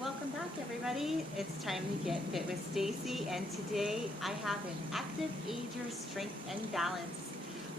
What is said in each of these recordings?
Welcome back, everybody. It's time to get fit with Stacy, and today I have an active ager strength and balance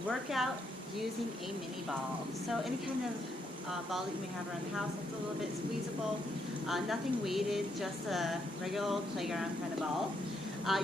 workout using a mini ball. So any kind of ball that you may have around the house that's a little bit squeezable, nothing weighted, just a regular old playground kind of ball.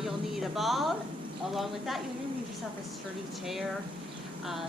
You'll need a ball. Along with that, you're going to need yourself a sturdy chair.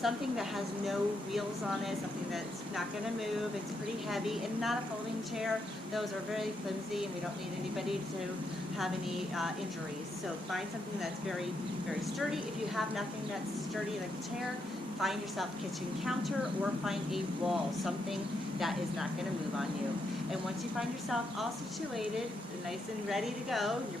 Something that has no wheels on it, something that's not going to move. It's pretty heavy, and not a folding chair. Those are very flimsy, and we don't need anybody to have any injuries. So find something that's very, very sturdy. If you have nothing that's sturdy like a chair, find yourself a kitchen counter or find a wall, something that is not going to move on you. And once you find yourself all situated, nice and ready to go, your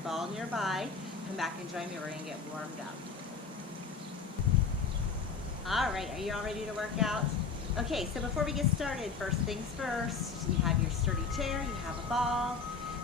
ball nearby, come back and join me. We're going to get warmed up. All right, are you all ready to work out? Okay, so before we get started, first things first, you have your sturdy chair, you have a ball,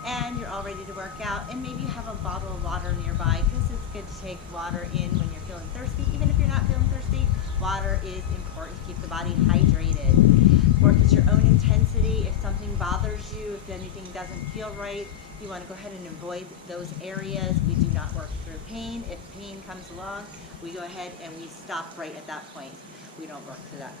and you're all ready to work out, and maybe you have a bottle of water nearby because it's good to take water in when you're feeling thirsty. Even if you're not feeling thirsty, water is important to keep the body hydrated. Work at your own intensity. If something bothers you, if anything doesn't feel right, you want to go ahead and avoid those areas. We do not work through pain. If pain comes along, we go ahead and we stop right at that point. We don't work through that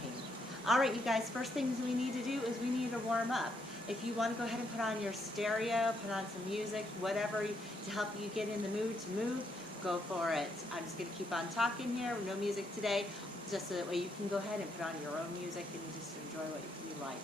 pain. All right, you guys, first things we need to do is we need to warm up. If you want to go ahead and put on your stereo, put on some music, whatever to help you get in the mood to move, go for it. I'm just going to keep on talking here, no music today, just so that way you can go ahead and put on your own music and just enjoy what you like.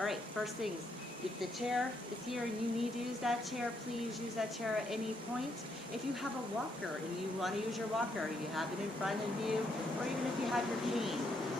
All right, first things, if the chair is here and you need to use that chair, please use that chair at any point. If you have a walker and you want to use your walker, you have it in front of you, or even if you have your cane,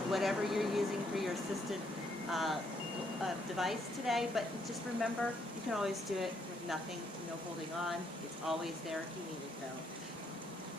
whatever you're using for your assisted device today, but just remember, you can always do it with nothing, no holding on. It's always there if you need it though.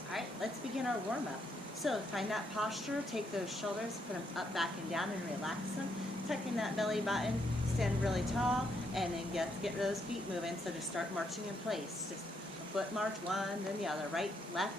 All right, let's begin our warm-up. So find that posture, take those shoulders, put them up, back, and down, and relax them. Tuck in that belly button, stand really tall, and then get those feet moving. So just start marching in place. Just a foot march, one, then the other. Right, left,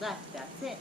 that's it.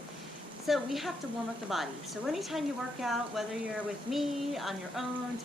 So we have to warm up the body. So anytime you work out, whether you're with me, on your own,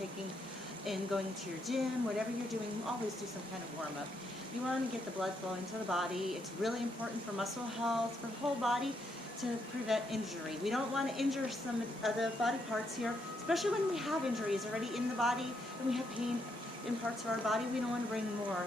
going to your gym, whatever you're doing, you always do some kind of warm-up. You want to get the blood flowing to the body. It's really important for muscle health, for the whole body, to prevent injury. We don't want to injure some of the body parts here, especially when we have injuries already in the body and we have pain in parts of our body. We don't want to bring more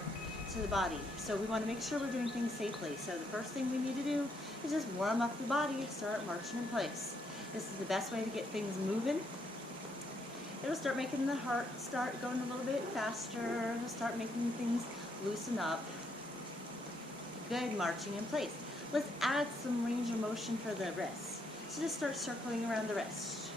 to the body. So we want to make sure we're doing things safely. So the first thing we need to do is just warm up the body, start marching in place. This is the best way to get things moving. It'll start making the heart start going a little bit faster. It'll start making things loosen up. Good, marching in place. Let's add some range of motion for the wrists. So just start circling around the wrist.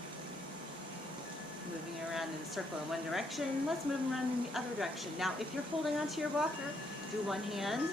Moving around in a circle in one direction. Let's move around in the other direction. Now, if you're holding onto your walker, do one hand.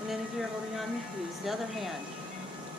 And then if you're holding on, use the other hand.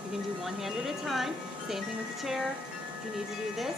You can do one hand at a time. Same thing with the chair. If you need to do this,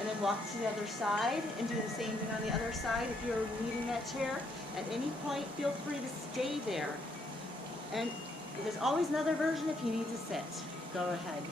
and then walk to the other side and do the same thing on the other side. If you're needing that chair, at any point, feel free to stay there. And there's always another version if you need to sit. Go ahead.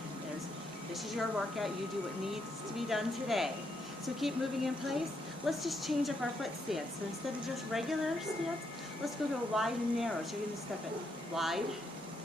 This is your workout. You do what needs to be done today. So keep moving in place. Let's just change up our foot stance. So instead of just regular stance, let's go to a wide and narrow. So you're going to step in wide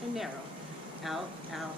and narrow. Out, out,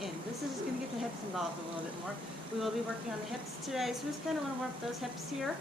in. This is just going to get the hips involved a little bit more. We will be working on the hips today, so we just kind of want to work those hips here.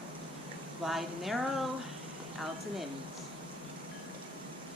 Wide and narrow, out and in.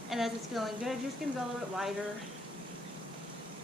And as it's feeling good, you're just going to go a little bit wider,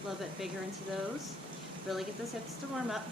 a little bit bigger into those. Really get those hips to warm up.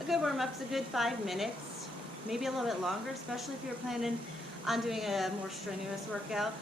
A good warm-up is a good 5 minutes, maybe a little bit longer, especially if you're planning on doing a more strenuous workout.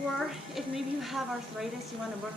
Or if maybe you have arthritis, you want to work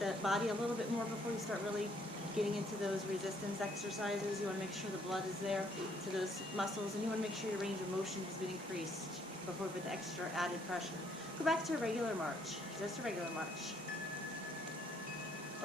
the body a little bit more before you start really getting into those resistance exercises. You want to make sure the blood is there to those muscles, and you want to make sure your range of motion has been increased before with the extra added pressure. Go back to a regular march, just a regular march.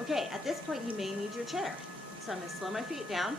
Okay, at this point you may need your chair. So I'm going to slow my feet down,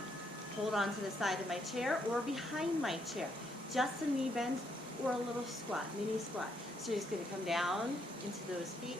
hold on to the side of my chair or behind my chair. Just a knee bend or a little squat, mini squat. So you're just going to come down into those feet,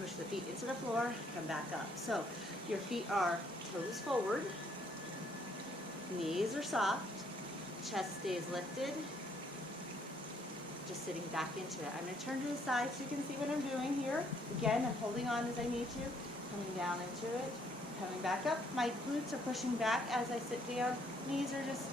push the feet into the floor, come back up. So your feet are toes forward, knees are soft, chest stays lifted, just sitting back into it. I'm going to turn to the side so you can see what I'm doing here. Again, I'm holding on as I need to, coming down into it, coming back up. My glutes are pushing back as I sit down. Knees are just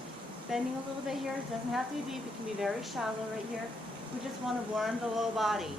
bending a little bit here. It doesn't have to be deep. It can be very shallow right here. We just want to warm the low body.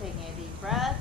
Taking a deep breath.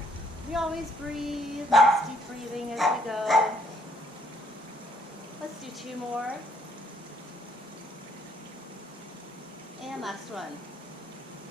We always breathe. Nice deep breathing as we go. Let's do 2 more. And last one.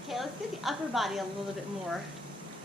Okay, let's get the upper body a little bit more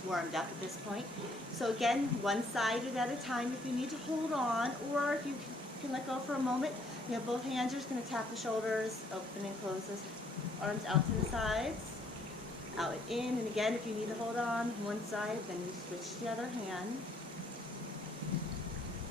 warmed up at this point. So again, one side at a time if you need to hold on, or if you can let go for a moment. You have both hands, you're just going to tap the shoulders, open and close those arms out to the sides, out and in, and again, if you need to hold on one side, then you switch to the other hand.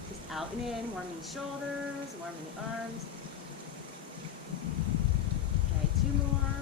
Just out and in, warming the shoulders, warming the arms. Okay, 2 more.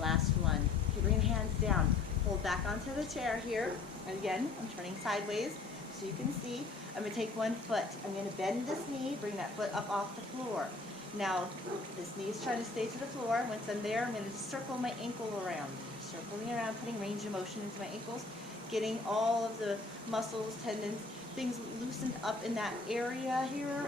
Last one. Okay, bring the hands down. Hold back onto the chair here. And again, I'm turning sideways so you can see. I'm going to take one foot. I'm going to bend this knee, bring that foot up off the floor. Now, this knee is trying to stay to the floor. Once I'm there, I'm going to circle my ankle around. Circling around, putting range of motion into my ankles, getting all of the muscles, tendons, things loosened up in that area here,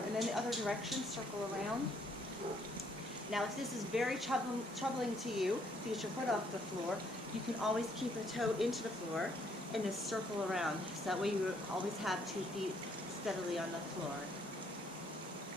and then the other direction, circle around. Now, if this is very troubling to you, to get your foot off the floor, you can always keep a toe into the floor and just circle around. So that way you always have 2 feet steadily on the floor.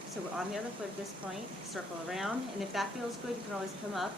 So we're on the other foot at this point, circle around, and if that feels good, you can always come up,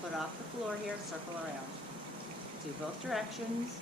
foot off the floor here, circle around. Do both directions.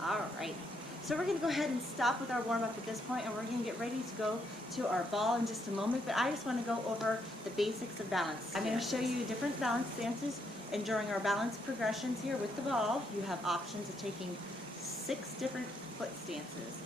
All right. So we're going to go ahead and stop with our warm-up at this point, and we're going to get ready to go to our ball in just a moment, but I just want to go over the basics of balance. I'm going to show you different balance stances, and during our balance progressions here with the ball, you have options of taking 6 different foot stances.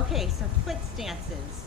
Okay, so foot stances.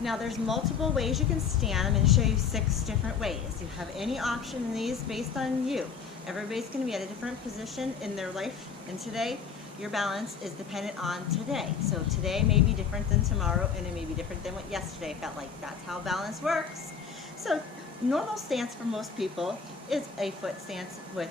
Now there's multiple ways you can stand. I'm going to show you 6 different ways. You have any option in these based on you. Everybody's going to be at a different position in their life, and today your balance is dependent on today. So today may be different than tomorrow, and it may be different than what yesterday felt like. That's how balance works. So normal stance for most people is a foot stance with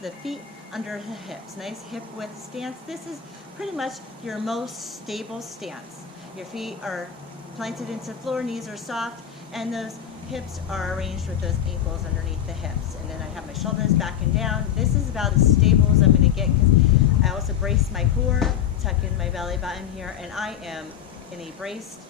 the feet under the hips. Nice hip width stance. This is pretty much your most stable stance. Your feet are planted into the floor, knees are soft, and those hips are arranged with those ankles underneath the hips. And then I have my shoulders back and down. This is about as stable as I'm going to get because I also brace my core, tuck in my belly button here, and I am in a braced,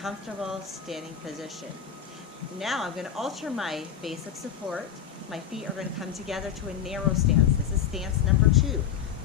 comfortable standing position. Now I'm going to alter my base of support. My feet are going to come together to a narrow stance. This is stance number 2.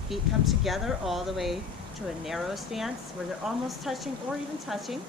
Feet come together all the way to a narrow stance where they're almost touching or even touching.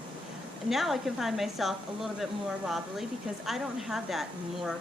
Now I can find myself a little bit more wobbly because I don't have that more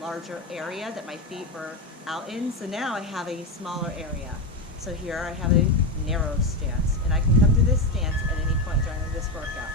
larger area that my feet were out in. So now I have a smaller area. So here I have a narrow stance, and I can come to this stance at any point during this workout.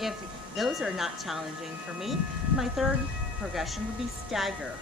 If those are not challenging for me, my third progression would be stagger.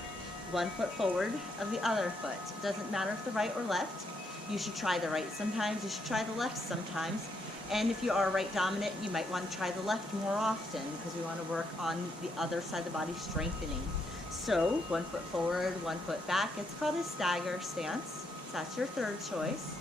1 foot forward of the other foot. It doesn't matter if the right or left. You should try the right sometimes, you should try the left sometimes. And if you are right dominant, you might want to try the left more often because we want to work on the other side of the body strengthening. So 1 foot forward, 1 foot back. It's called a stagger stance. So that's your third choice.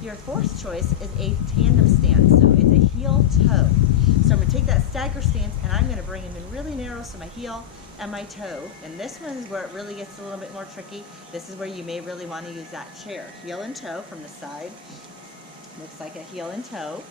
Your fourth choice is a tandem stance. So it's a heel toe. So I'm going to take that stagger stance and I'm going to bring them in really narrow, so my heel and my toe. And this one is where it really gets a little bit more tricky. This is where you may really want to use that chair. Heel and toe from the side. Looks like a heel and toe.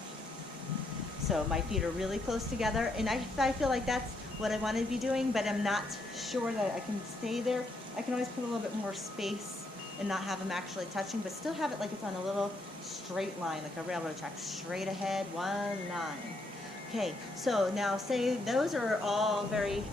So my feet are really close together, and I feel like that's what I want to be doing, but I'm not sure that I can stay there. I can always put a little bit more space and not have them actually touching, but still have it like it's on a little straight line, like a railroad track, straight ahead, 1 line. Okay, so now say those are all very,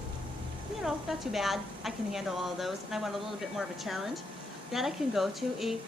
not too bad. I can handle all of those, and I want a little bit more of a challenge. Then I can go to a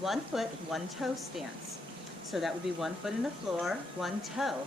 1 foot, 1 toe stance. So that would be 1 foot in the floor, 1 toe.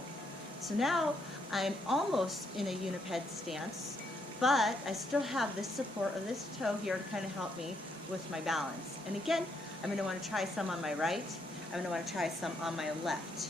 So now I'm almost in a uniped stance, but I still have the support of this toe here to kind of help me with my balance. And again, I'm going to want to try some on my right. I'm going to want to try some on my left.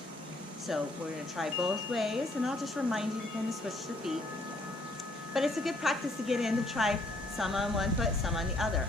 So we're going to try both ways, and I'll just remind you to kind of switch the feet. But it's a good practice to get in to try some on one foot, some on the other.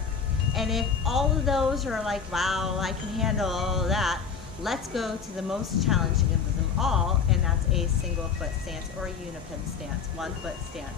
And if all of those are like, wow, I can handle all of that, let's go to the most challenging of them all, and that's a single foot stance or a unipin stance, 1 foot stance.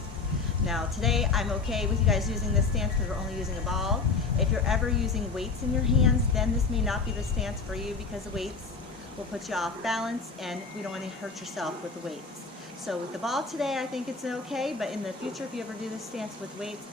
Now today I'm okay with you guys using this stance because we're only using a ball. If you're ever using weights in your hands, then this may not be the stance for you because the weights will put you off balance and we don't want to hurt yourself with the weights. So with the ball today I think it's okay, but in the future if you ever do this stance with weights,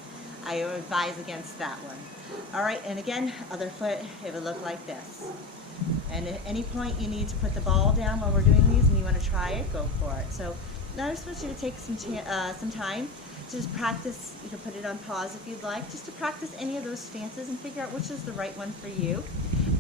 I advise against that one. Alright, and again, other foot, it would look like this. And at any point you need to put the ball down while we're doing these and you want to try it, go for it. So now I just want you to take some time to just practice. You can put it on pause if you'd like, just to practice any of those stances and figure out which is the right one for you.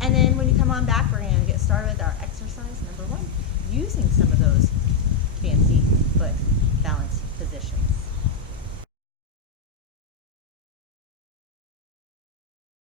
And then when you come on back, we're going to get started with our exercise number 1, using some of those fancy foot balance positions.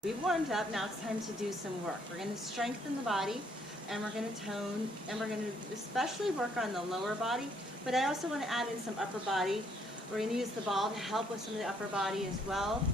We warmed up, now it's time to do some work. We're going to strengthen the body, and we're going to tone, and we're going to especially work on the lower body, but I also want to add in some upper body. We're going to use the ball to help with some of the upper body as well.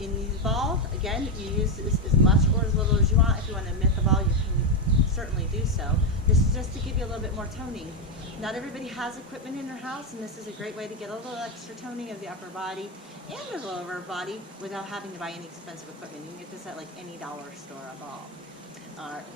In the ball, again, you use this as much or as little as you want. If you want to myth the ball, you can certainly do so. This is just to give you a little bit more toning. Not everybody has equipment in their house, and this is a great way to get a little extra toning of the upper body and the lower body without having to buy any expensive equipment. You can get this at like any dollar store, a ball.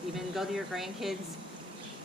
Even go to your grandkids'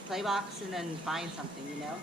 play box and then find something, you know.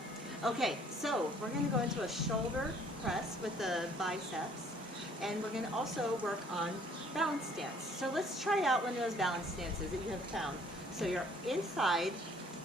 Okay, so we're going to go into a shoulder press with the biceps, and we're going to also work on balance stance. So let's try out one of those balance stances that you have found. So your inside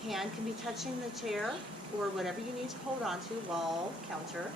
hand can be touching the chair or whatever you need to hold on to, wall, counter,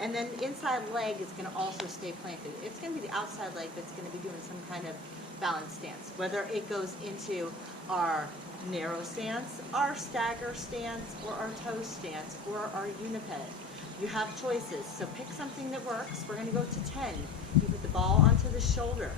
and then the inside leg is going to also stay planted. It's going to be the outside leg that's going to be doing some kind of balance stance, whether it goes into our narrow stance, our stagger stance, or our toe stance, or our uniped. You have choices, so pick something that works. We're going to go to 10. You put the ball onto the shoulder.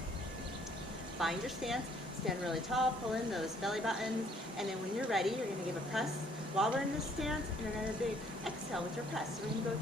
Find your stance, stand really tall, pull in those belly buttons, and then when you're ready, you're going to give a press while we're in this stance, and you're going to do exhale with your press. So we're going to go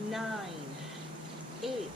10, 9, 8,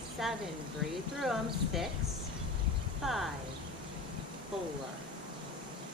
7, breathe through them, 6, 5, 4,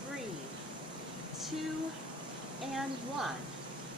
3, 2, and 1.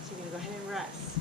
So you're going to go ahead and rest.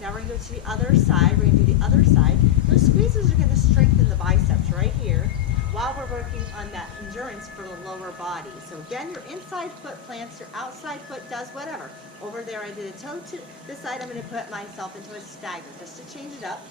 Now we're going to go to the other side. We're going to do the other side. Those squeezes are going to strengthen the biceps right here while we're working on that endurance for the lower body. So again, your inside foot plants, your outside foot does whatever. Over there I did a toe to this side. I'm going to put myself into a stagger just to change it up.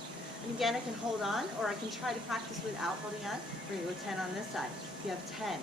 And again, I can hold on, or I can try to practice without holding on. We're going to go 10 on this side. You have 10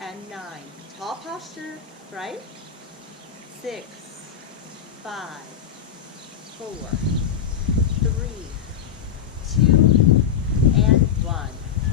and 9. Tall posture, right? 6, 5, 4, 3, 2, and 1.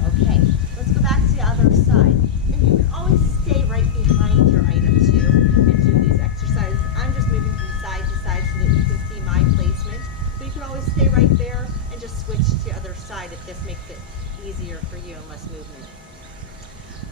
Okay, let's go back to the other side. And you can always stay right behind your item too and do these exercises. I'm just moving from side to side so that you can see my placement. But you can always stay right there and just switch to the other side if this makes it easier for you and less movement.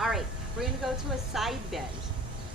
All right, we're going to go to a side bend.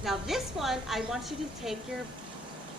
Now this one, I want you to take your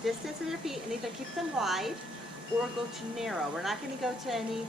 distance of your feet and either keep them wide or go to narrow. We're not going to go to any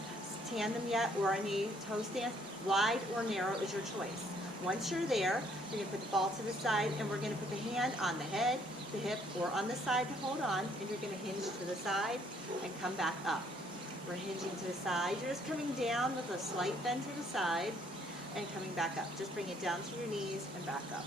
tandem yet or any toe stance. Wide or narrow is your choice. Once you're there, you're going to put the ball to the side, and we're going to put the hand on the head, the hip, or on the side to hold on, and you're going to hinge to the side and come back up. We're hinging to the side. You're just coming down with a slight bend to the side and coming back up. Just bring it down to your knees and back up.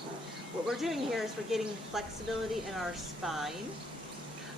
What we're doing here is we're getting flexibility in our spine.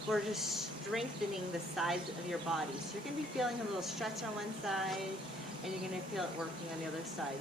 We're just strengthening the sides of your body. So you're going to be feeling a little stretch on one side, and you're going to feel it working on the other side.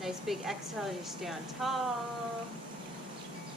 Nice big exhale, you stand tall.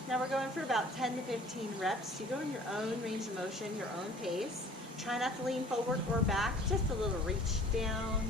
Now we're going for about 10 to 15 reps. You go in your own range of motion, your own pace. Try not to lean forward or back, just a little reach down,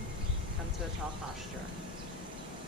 come to a tall posture.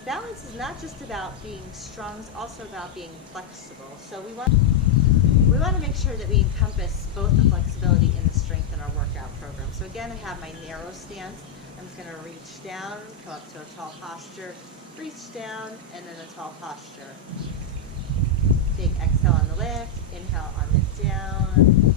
Balance is not just about being strong, it's also about being flexible. So we want to make sure that we encompass both the flexibility and the strength in our workout program. So again, I have my narrow stance. I'm just going to reach down, come up to a tall posture, reach down, and then a tall posture. Big exhale on the lift, inhale on the down.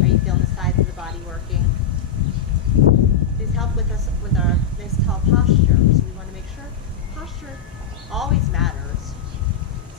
Are you feeling the sides of the body working? These help with us with our nice tall posture. So we want to make sure posture always matters.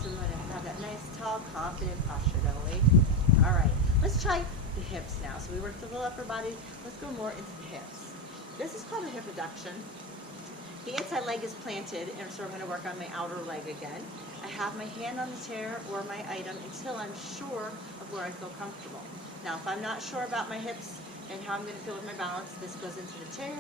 So we want to have that nice, tall, confident posture, don't we? All right, let's try the hips now. So we worked the little upper body. Let's go more into the hips. This is called a hip abduction. The inside leg is planted, and so we're going to work on my outer leg again. I have my hand on the chair or my item until I'm sure of where I feel comfortable. Now, if I'm not sure about my hips and how I'm going to feel with my balance, this goes into the chair.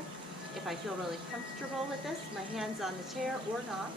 If I feel really comfortable with this, my hand's on the chair or not.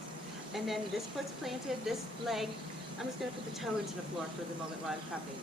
And then this foot's planted, this leg, I'm just going to put the toe into the floor for the moment while I'm prepping.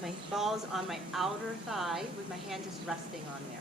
My ball's on my outer thigh with my hand just resting on there.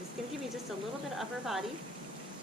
It's going to give me just a little bit of upper body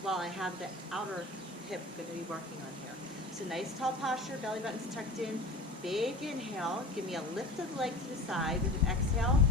while I have the outer hip going to be working on here. So nice tall posture, belly button's tucked in. Big inhale, give me a lift of the leg to the side with an exhale.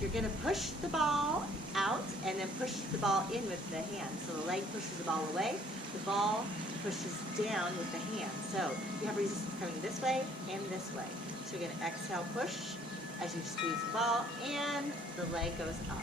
You're going to push the ball out and then push the ball in with the hand. So the leg pushes the ball away, the ball pushes down with the hand. So you have resistance coming this way and this way. So you're going to exhale, push as you squeeze the ball, and the leg goes up.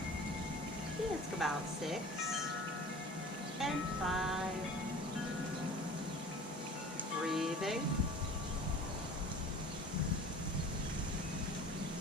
Okay, let's go about 6 and 5. Breathing.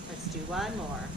Let's do one more.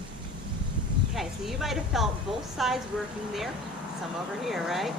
Okay, so you might have felt both sides working there, some over here, right?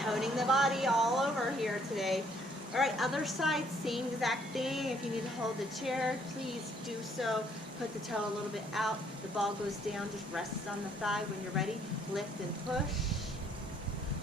Toning the body all over here today. All right, other side, same exact thing. If you need to hold the chair, please do so. Put the toe a little bit out. The ball goes down, just rests on the thigh. When you're ready, lift and push.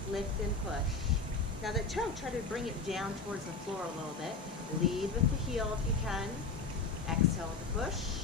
Lift and push. Now the toe, try to bring it down towards the floor a little bit. Lead with the heel if you can. Exhale to push.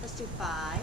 Let's do 5.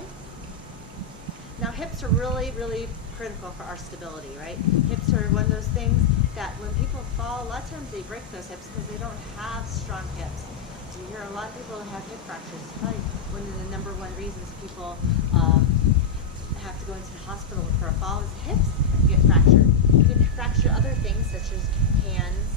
Now hips are really, really critical for our stability, right? Hips are one of those things that when people fall, a lot of times they break those hips because they don't have strong hips. So you hear a lot of people that have hip fractures. It's probably one of the #1 reasons people have to go into the hospital for a fall is hips get fractured. You can fracture other things such as hands,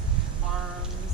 arms,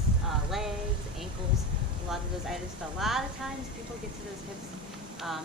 legs, ankles, a lot of those items. But a lot of times people get to those hips,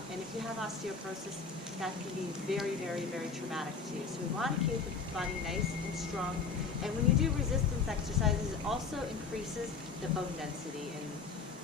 and if you have osteoporosis, that can be very, very, very traumatic to you. So we want to keep the body nice and strong. And when you do resistance exercises, it also increases the bone density in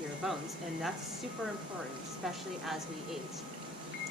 your bones. And that's super important, especially as we age.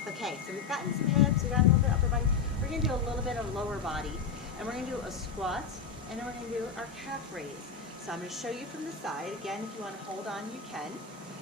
Okay, so we've gotten some hips, we've got a little bit of upper body. We're going to do a little bit of lower body. And we're going to do a squat, and then we're going to do our calf raise. So I'm going to show you from the side. Again, if you want to hold on, you can.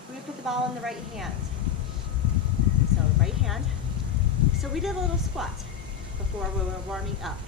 We're going to put the ball in the right hand. So right hand. So we did a little squat before we were warming up.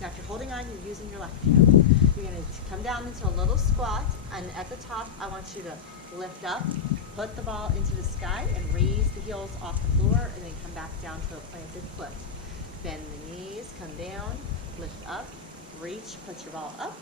Now if you're holding on, you're using your left hand. You're going to come down into a little squat, and at the top, I want you to lift up, put the ball into the sky, and raise the heels off the floor, and then come back down to a planted foot. Bend the knees, come down, lift up, reach, put your ball up,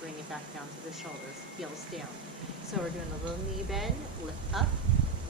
bring it back down to the shoulders, heels down. So we're doing a little knee bend, lift up,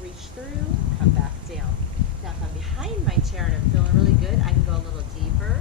reach through, come back down. Now if I'm behind my chair and I'm feeling really good, I can go a little deeper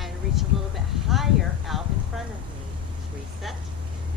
and reach a little bit higher out in front of me. Just reset,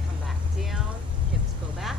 come back down, hips go back,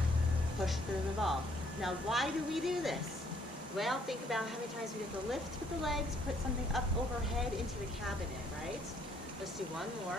push through the ball. Now why do we do this? Well, think about how many times we get to lift with the legs, put something up overhead into the cabinet, right? Let's do one more.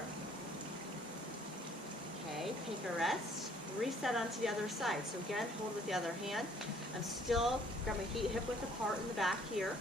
Okay, take a rest. Reset onto the other side. So again, hold with the other hand. I'm still, got my feet hip width apart in the back here.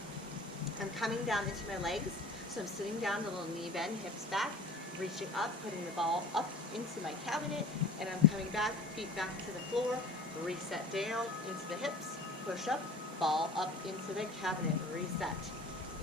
I'm coming down into my legs. So I'm sitting down, the little knee bend, hips back, reaching up, putting the ball up into my cabinet, and I'm coming back, feet back to the floor, reset down into the hips, push up, ball up into the cabinet, reset.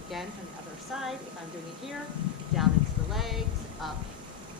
Again, from the other side, if I'm doing it here, down into the legs, up,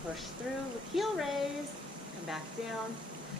push through with heel raise, come back down.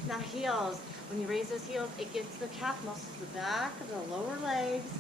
Now heels, when you raise those heels, it gets the calf muscles, the back of the lower legs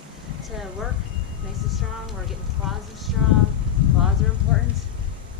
to work nice and strong. We're getting quads are strong. Quads are important.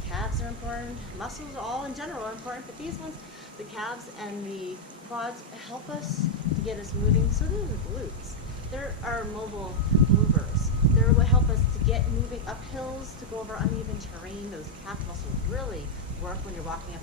Calves are important. Muscles all in general are important, but these ones, the calves and the quads help us to get us moving. So do the glutes. There are mobile movers. They're what help us to get moving up hills, to go over uneven terrain. Those calf muscles really work when you're walking up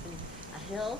a hill,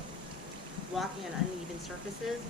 walking on uneven surfaces.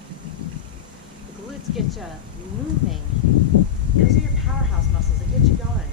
The glutes get you moving. Those are your powerhouse muscles that get you going.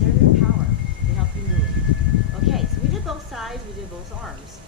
They're your power. They help you move. Okay, so we did both sides, we did both arms.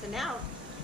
So now,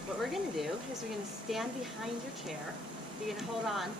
what we're going to do is we're going to stand behind your chair. You're going to hold on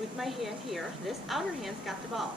with my hand here. This outer hand's got the ball.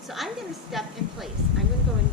So I'm going to step in place. I'm going to go in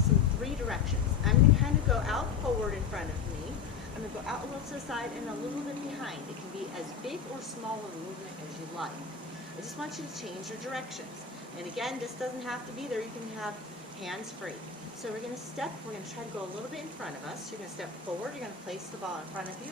some 3 directions. I'm going to kind of go out forward in front of me. I'm going to go out a little to the side and a little bit behind. It can be as big or small of a movement as you like. I just want you to change your directions. And again, this doesn't have to be there. You can have hands free. So we're going to step, we're going to try to go a little bit in front of us. You're going to step forward, you're going to place the ball in front of you,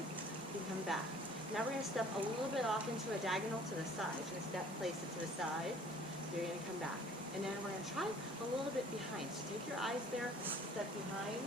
you come back. Now we're going to step a little bit off into a diagonal to the side. You're going to step, place it to the side, you're going to come back. And then we're going to try a little bit behind. So take your eyes there, step behind,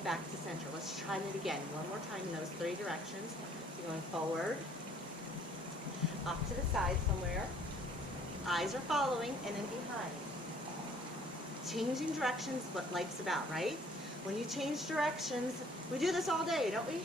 back to center. Let's try it again. One more time in those 3 directions. You're going forward, off to the side somewhere, eyes are following, and then behind. Changing directions, what life's about, right? When you change directions, we do this all day, don't we?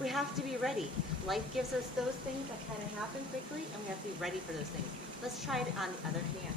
We have to be ready. Life gives us those things that kind of happen quickly, and we have to be ready for those things. Let's try it on the other hand.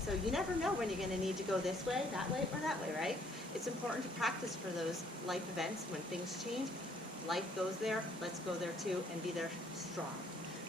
So you never know when you're going to need to go this way, or that way, right? It's important to practice for those life events. When things change, life goes there, let's go there too, and be there strong.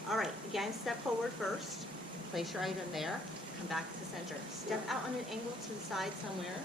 All right, again, step forward first. Place your item there. Come back to center. Step out on an angle to the side somewhere.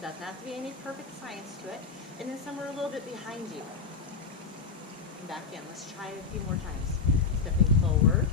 Doesn't have to be any perfect science to it. And then somewhere a little bit behind you. Come back in. Let's try it a few more times. Stepping forward.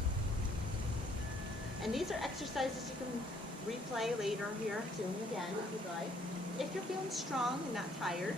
And these are exercises you can replay later here, doing again if you'd like. If you're feeling strong and not tired.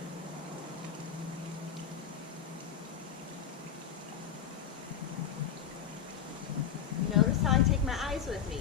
Notice how I take my eyes with me.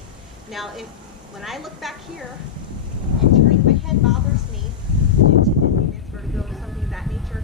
Now, when I look back here and turning my head bothers me due to dizziness, vertigo, something of that nature,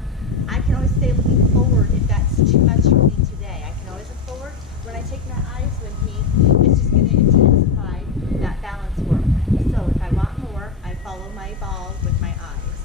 I can always stay looking forward if that's too much for me today. I can always look forward. When I take my eyes with me, it's just going to intensify that balance work. So if I want more, I follow my ball with my eyes.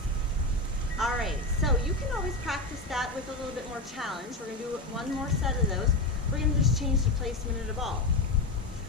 All right, so you can always practice that with a little bit more challenge. We're going to do one more set of those. We're going to just change the placement of the ball.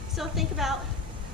So think about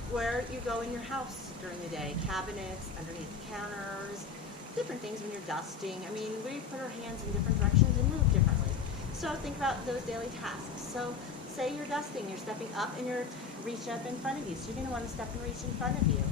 where you go in your house during the day. Cabinets, underneath the counters, different things when you're dusting. I mean, we put our hands in different directions and move differently. So think about those daily tasks. So say you're dusting, you're stepping up and you're reaching up in front of you. So you're going to want to step and reach in front of you,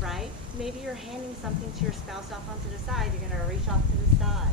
right? Maybe you're handing something to your spouse off onto the side. You're going to reach off to the side.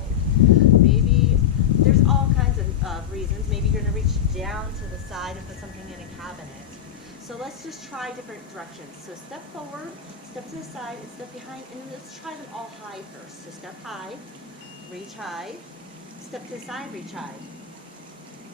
Maybe there's all kinds of reasons. Maybe you're going to reach down to the side and put something in a cabinet. So let's just try different directions. So step forward, step to the side, and step behind, and let's try them all high first. So step high, reach high, step to the side, reach high,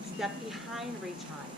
step behind, reach high.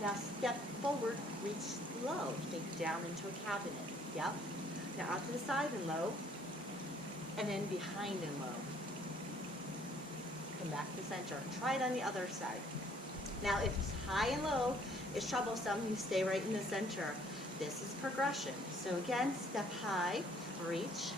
Now step forward, reach low, think down into a cabinet. Yep. Now out to the side and low, and then behind and low. Come back to center. Try it on the other side. Now if high and low is troublesome, you stay right in the center. This is progression. So again, step high, reach.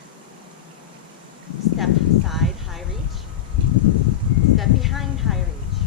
Step side, high reach. Step behind, high reach.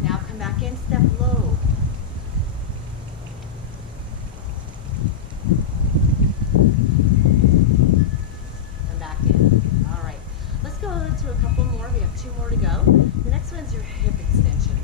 Now come back in, step low. Come back in. All right. Let's go to a couple more. We have 2 more to go. The next one's your hip extension.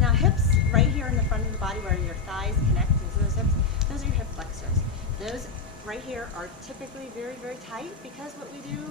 Now hips, right here in the front of the body where your thighs connect into those hips, those are your hip flexors. Those right here are typically very, very tight because what we do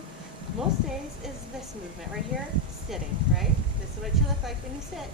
most days is this movement right here, sitting, right? This is what you look like when you sit.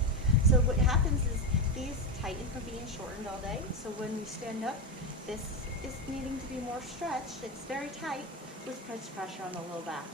So what happens is these tighten from being shortened all day. So when you stand up, this is needing to be more stretched. It's very tight with pressure on the low back.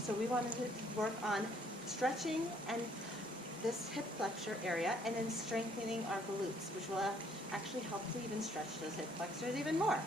So we wanted to work on stretching and this hip flexor area, and then strengthening our glutes, which will actually help to even stretch those hip flexors even more.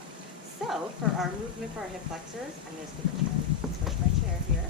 So for our movement for our hip flexors, I'm just going to switch my chair here.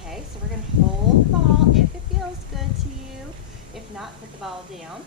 Okay, so we're going to hold the ball if it feels good to you. If not, put the ball down.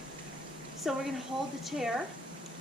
So we're going to hold the chair.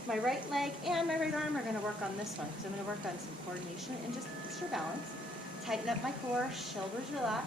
My right leg and my right arm are going to work on this one because I'm going to work on some coordination and just extra balance. Tighten up my core, shoulders relax.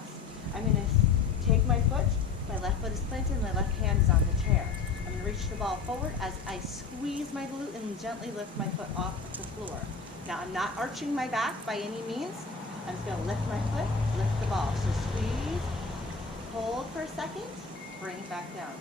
I'm going to take my foot, my left foot is planted and my left hand is on the chair. I'm going to reach the ball forward as I squeeze my glute and gently lift my foot off of the floor. Now I'm not arching my back by any means. I'm just going to lift my foot, lift the ball. So squeeze, hold for a second, bring it back down.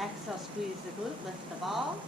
Exhale, squeeze the glute, lift the ball,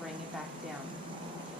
bring it back down.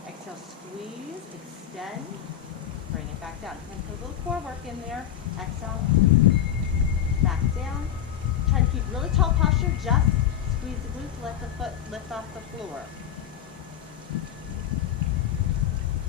Exhale, squeeze, extend, bring it back down. And put a little core work in there. Exhale, back down. Try to keep really tall posture, just squeeze the glute to let the foot lift off the floor.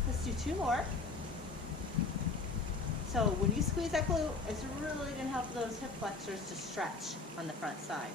Let's do 2 more. So when you squeeze that glute, it's really going to help those hip flexors to stretch on the front side.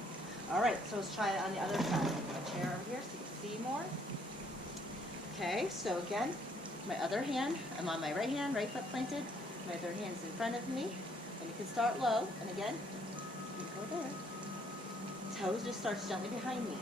All right, so let's try it on the other side. My chair over here so you can see more. Okay, so again, my other hand, I'm on my right hand, right foot planted. My other hand's in front of me. And you can start low, and again, you go there. Toes just starts gently behind me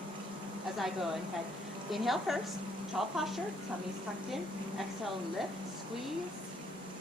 as I go ahead. Inhale first, tall posture, tummy's tucked in. Exhale, lift, squeeze,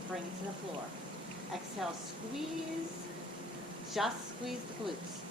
bring it to the floor. Exhale, squeeze, just squeeze the glutes.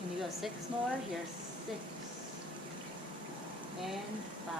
Can you go 6 more? Here's 6 and 5.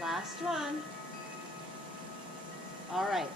Last one. All right.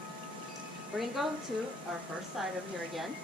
We're going to go to our first side over here again.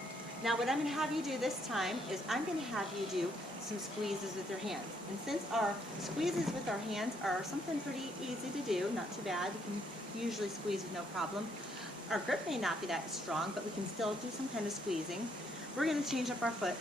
Now what I'm going to have you do this time is I'm going to have you do some squeezes with your hands. And since our squeezes with our hands are something pretty easy to do, not too bad, we can usually squeeze with no problem. Our grip may not be that strong, but we can still do some kind of squeezing. We're going to change up our foot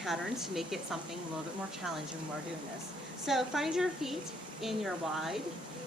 patterns to make it something a little bit more challenging when we're doing this. So find your feet in your wide,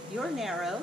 your narrow,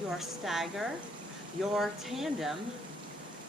your stagger, your tandem,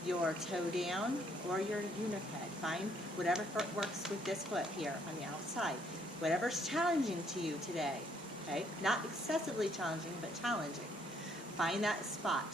your toe down, or your uniped. Find whatever foot works with this foot here on the outside. Whatever's challenging to you today, okay? Not excessively challenging, but challenging. Find that spot.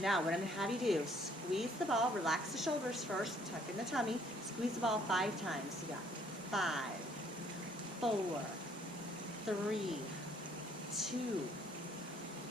Now, what I'm going to have you do, squeeze the ball, relax the shoulders first, tuck in the tummy, squeeze the ball 5 times. You got 5, 4, 3, 2,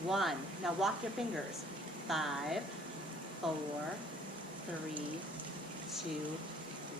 1. Now walk your fingers. 5, 4, 3, 2,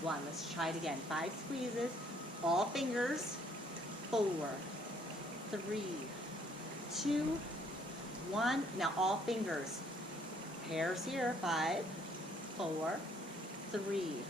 1. Let's try it again. 5 squeezes, all fingers. 4, 3, 2, 1. Now all fingers. Pairs here. 5, 4, 3,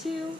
2,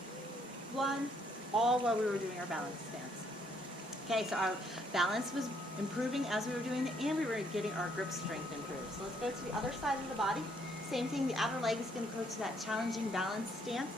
1. All while we were doing our balance stance. Okay, so our balance was improving as we were doing it, and we were getting our grip strength improved. So let's go to the other side of the body. Same thing, the outer leg is going to go to that challenging balance stance.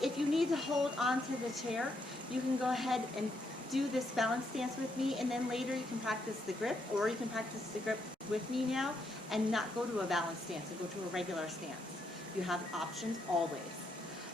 If you need to hold onto the chair, you can go ahead and do this balance stance with me, and then later you can practice the grip, or you can practice the grip with me now and not go to a balance stance and go to a regular stance. You have options always.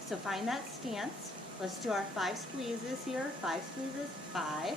So find that stance. Let's do our 5 squeezes here. 5 squeezes. 5,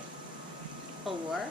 4,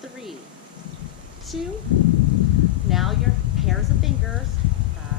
3, 2. Now your pairs of fingers.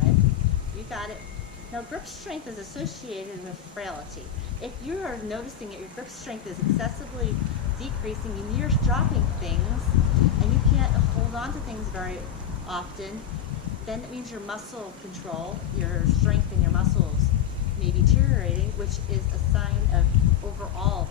5. You got it. Now grip strength is associated with frailty. If you are noticing that your grip strength is excessively decreasing and you're dropping things and you can't hold on to things very often, then it means your muscle control, your strength in your muscles may be deteriorating, which is a sign of overall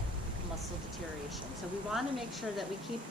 muscle deterioration. So we want to make sure that we keep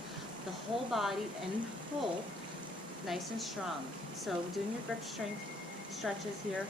the whole body in whole, nice and strong. So doing your grip strength stretches here,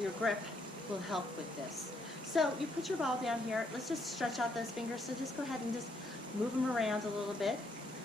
your grip will help with this. So you put your ball down here. Let's just stretch out those fingers. So just go ahead and just move them around a little bit,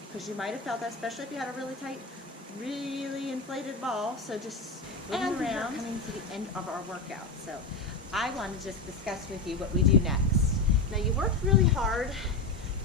because you might have felt that, especially if you had a really tight, really inflated ball. So just move them around. We're coming to the end of our workout. So I want to just discuss with you what we do next. Now you worked really hard.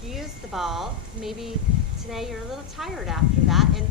You used the ball. Maybe today you're a little tired after that. And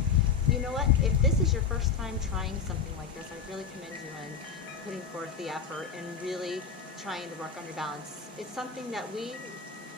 you know what? If this is your first time trying something like this, I really commend you on putting forth the effort and really trying to work on your balance. It's something that we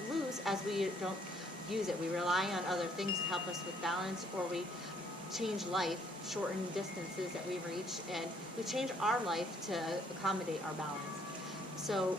lose as we don't use it. We rely on other things to help us with balance, or we change life, shorten distances that we reach, and we change our life to accommodate our balance. So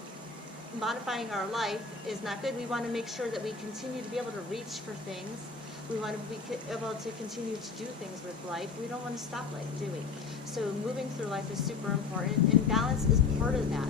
modifying our life is not good. We want to make sure that we continue to be able to reach for things, We want to be able to continue to do things with life. We don't want to stop doing. So moving through life is super important, and balance is part of that.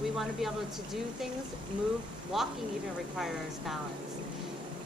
We want to be able to do things, move, walking even requires balance.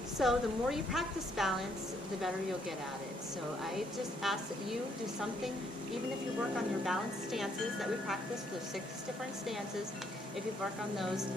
So the more you practice balance, the better you'll get at it. So I just ask that you do something, even if you work on your balance stances that we practice, there's 6 different stances. If you work on those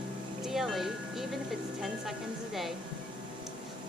daily, even if it's 10 seconds a day,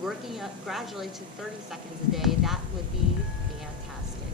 working up gradually to 30 seconds a day, that would be fantastic.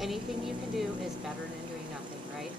Anything you can do is better than doing nothing, right?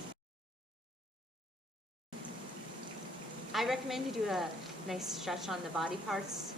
I recommend you do a nice stretch on the body parts.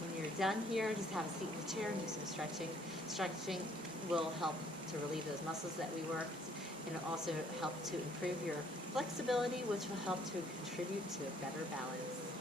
When you're done here, just have a seat in the chair and do some stretching. Stretching will help to relieve those muscles that we worked, and it'll also help to improve your flexibility, which will help to contribute to a better balance.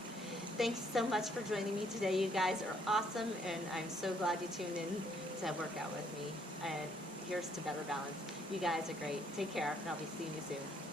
Thanks so much for joining me today. You guys are awesome, and I'm so glad you tuned in to work out with me. And here's to better balance. You guys are great. Take care, and I'll be seeing you soon.